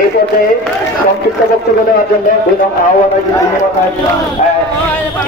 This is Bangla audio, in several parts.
এই পর্যায়ে সংক্ষিপ্ত বক্তব্য দেওয়ার জন্য আহ্বান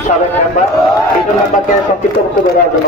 সাবেক মেম্বার লিটন মেম্বারকে সংক্ষিপ্ত বক্তব্য দেওয়ার জন্য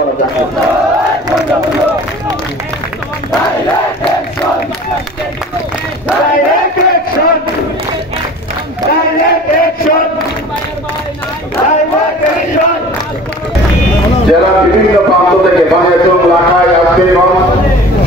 জেলার বিভিন্ন প্রান্ত থেকে বানিয়াচং, লাখাই, আজকেরগঞ্জ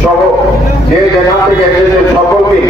সহ যে যেখান থেকে এসেছে সকলকে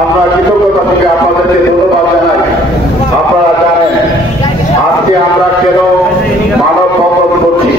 আমরা কৃতজ্ঞতা থেকে আপনাদেরকে ধন্যবাদ জানাই। আপনারা জানেন আজকে আমরা কেন মানববন্ধন করছি।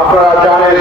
আপনারা জানেন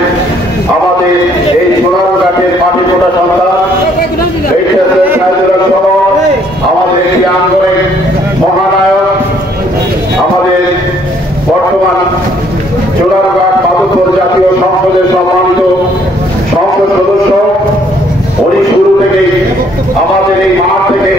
আমাদের এই সোনারঘাটের মাটি কোটা সন্তান আমাদের একটি আন্দোলনের মহানায়ক, আমাদের বর্তমান সোনারঘাট মাধবপুর জাতীয় সংসদের সম্মানিত সংসদ সদস্য, উনি শুরু থেকেই আমাদের এই মাঠ থেকে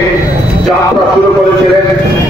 যাত্রা শুরু করেছিলেন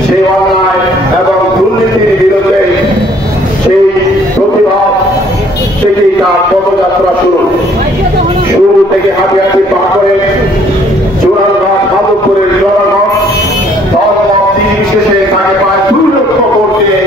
সেই অন্যায় এবং দুর্নীতির বিরুদ্ধে। সেই প্রতিবাদ থেকেই তার পদযাত্রা শুরু থেকে হাঁটি হাঁটি পা করে সোনারঘাট মাধবপুরের জনগণ বিশেষে তাকে প্রায় 2 লক্ষ ভোট দিয়ে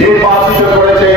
নির্বাচিত করেছে।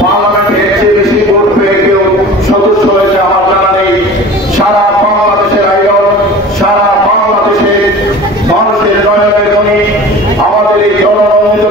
পার্লামেন্টের চেয়ে বেশি ভোট পেয়ে কেউ সদস্য হয়েছে আমার জানা নেই। সারা বাংলাদেশের আয়োজন, সারা বাংলাদেশের মানুষের নয়নের জমি আমাদের এই জননন্দিত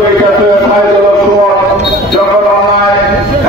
যখন অন্যায়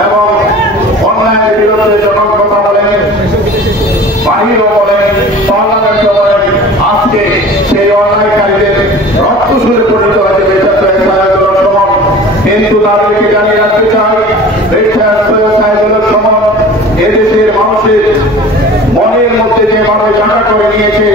এবং অন্যায়ের বিরুদ্ধে যখন কথা বলেন, বাহিরও বলেন, পার্লামেন্টও বলেন, আজকে সেই অন্যায়কারীদের রক্তসূরে পরিণত হয়েছে সমান। কিন্তু তাদেরকে জানিয়ে রাখতে চাই সমান এদেশের মানুষের মনের মধ্যে যেভাবে জানা করে নিয়েছে,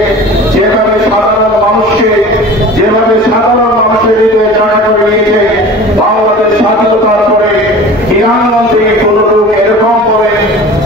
যেভাবে সাধারণ মানুষের হৃদয়ে জানা করে নিয়েছে, বাংলাদেশ স্বাধীনতার পরে 93 থেকে কোনো লোক এরকম করে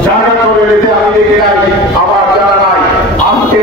জানা করে নিতে আমি দেখি নাই, আমার জানা নাই। আজকে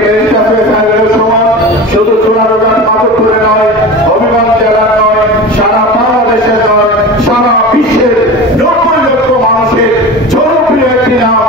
সমান শুধু সোনারঘাট মাধবপুরে নয়, হবিগঞ্জ জেলার নয়, সারা বাংলাদেশের নয়, সারা বিশ্বের 90 লক্ষ মানুষের জনপ্রিয় একটি নাম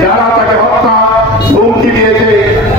যারা তাকে হত্যা হুমকি দিয়েছে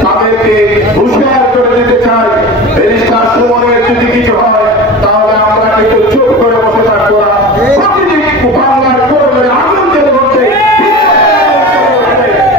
তাদেরকে হুঁশিয়ার করে দিতে চাই। ব্যারিস্টার সুমনের যদি কিছু হয় তাহলে আমরা কিন্তু চুপ করে বসে থাকবো না। প্রতিদিন বাংলার করবে আনন্দের মধ্যে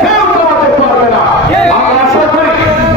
কেউ কমাতে পারবে না। আমরা আশা করি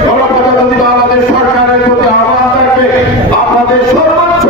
গণপ্রজাতন্ত্রী বাংলাদেশ সরকারের প্রতি আহ্বান থাকবে আপনাদের সর্বোচ্চ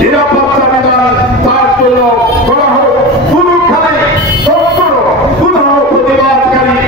নিরাপত্তা বিধান তার জন্য করা হোক। প্রতিবাদকারী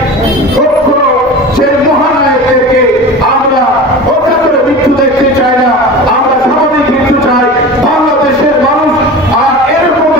সেই মহানায়কদেরকে আমরা অকাতরে মৃত্যু দেখতে চাই না, আমরা স্বাভাবিক মৃত্যু চাই। বাংলাদেশের মানুষ আর এরকম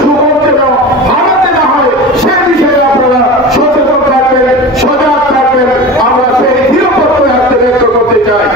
সুবর্ণ হারাতে না হয় সেই বিষয়ে আপনারা সচেতন থাকবেন, সজাগ থাকবেন। আমরা সেই নিরাপত্তা রাখতে ব্যক্ত করতে চাই।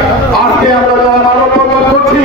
আজকে আমরা যারা মানববন্ধন করছি,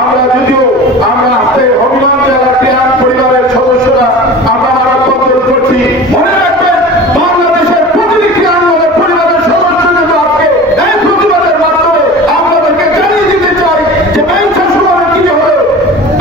আমরা যদিও আমরা আজকে হবিগঞ্জ জেলার ক্রীড়া পরিবারের সদস্যরা আমরা মানববন্ধন করছি, মনে রাখবেন বাংলাদেশের প্রতিটি ক্রীড়াঙ্গনের পরিবারের সদস্যদের আজকে এই প্রতিবাদের মাধ্যমে আপনাদেরকে জানিয়ে দিতে চাই যে ব্যবসা সুমানের কি হবে,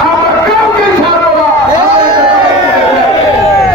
আমরা কাউকে ছাড়বো না।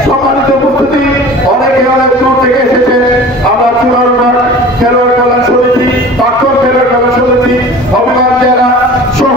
সম্মানিত উপস্থিতি, অনেকে অনেক দূর থেকে এসেছেন। আমরা সোনারঘাট খেলোয়াড় কল্যাণ সমিতি, প্রাক্তন খেলোয়াড় কল্যাণ সমিতি, হবিগঞ্জ জেলা সহ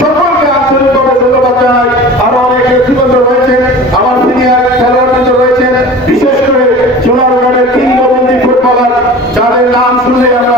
সকলকে আন্তরিকভাবে ধন্যবাদ জানাই। আরো অনেক নেতৃবৃন্দ রয়েছেন, আমার সিনিয়র খেলোয়াড়বৃন্দ রয়েছেন, বিশেষ করে সোনারঘাটের কিংবদন্তি ফুটবলার যাদের নাম শুনলে আমরা